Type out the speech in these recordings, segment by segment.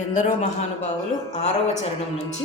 ఎందరో మహానుభావులు 6వ చరణం నుంచి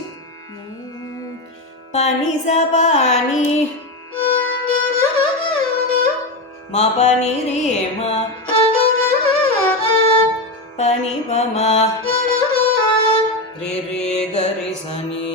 పని సపాని మా పని రే మా పని పమా రే రే గరి సని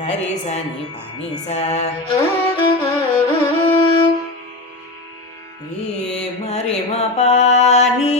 గరి సని పని సా రే మరే మా పాని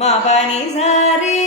మా పని సారి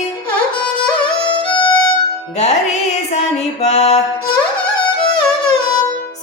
గరి సని పా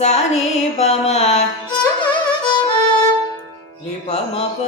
సని పమా లి పమ ప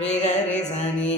రే గరి సని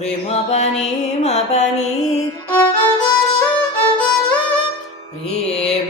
రే మా పని రే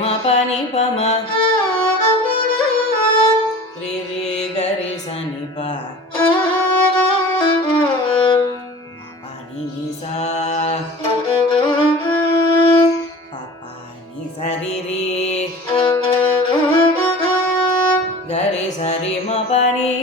మా పని పమ రే రే గరి సని పా మా పని సా పాని సరి రే గరి సరి మా పని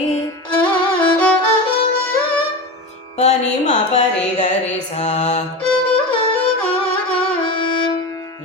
పని మా పరి గరి సా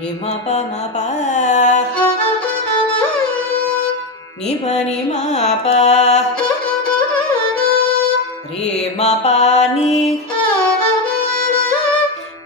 రి మా ప మా ప ని పని మా ప రి మా ప ని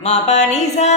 మా పని సా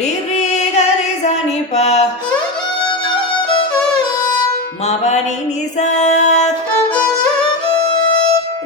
రి రి గరి స ని ప మా పని ని సా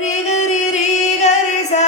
రి గరి రి గరి సా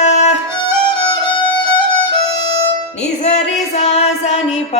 ని సరి సా స ని ప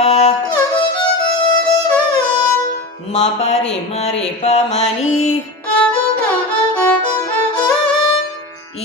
మా పరి మరి ప మని.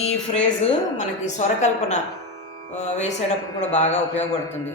ఈ ఫ్రేజ్ మనకి స్వరకల్పన వేసేటప్పుడు కూడా బాగా ఉపయోగపడుతుంది.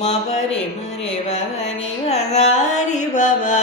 మా పరి మరి బని బని బాబా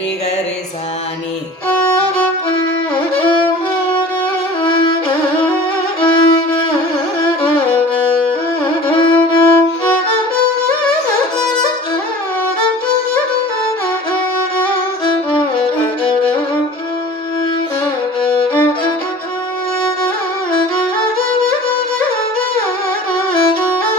రి గరి సాని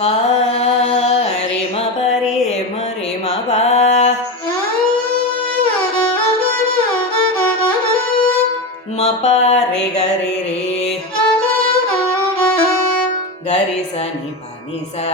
పారి మ పరి మరి మ పా మ పరి గరి రే గరి సని పని సా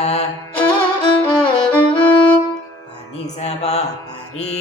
పని స పా పరి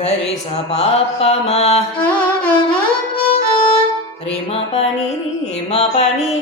గరి స పా ప మా రి మ పని రి మ పని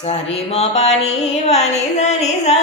సరి మ పని వని సని సా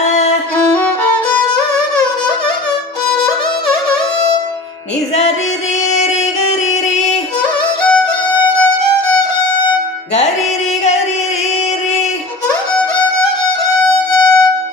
ని సరి రి రి గరి రి గరి రి గరి రి రి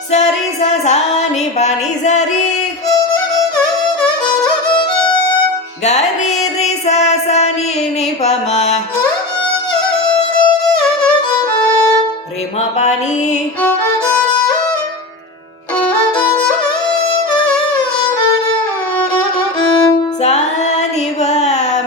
సరి స సా ని పని సరి గరి రి స స ని ని ప మా రి మ పని సా ని ప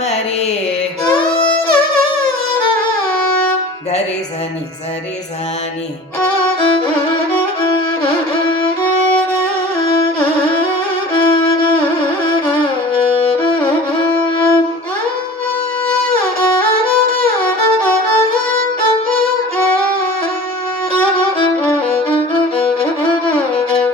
మరి గరి సని సరి సాని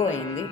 ఎక్కువ అయింది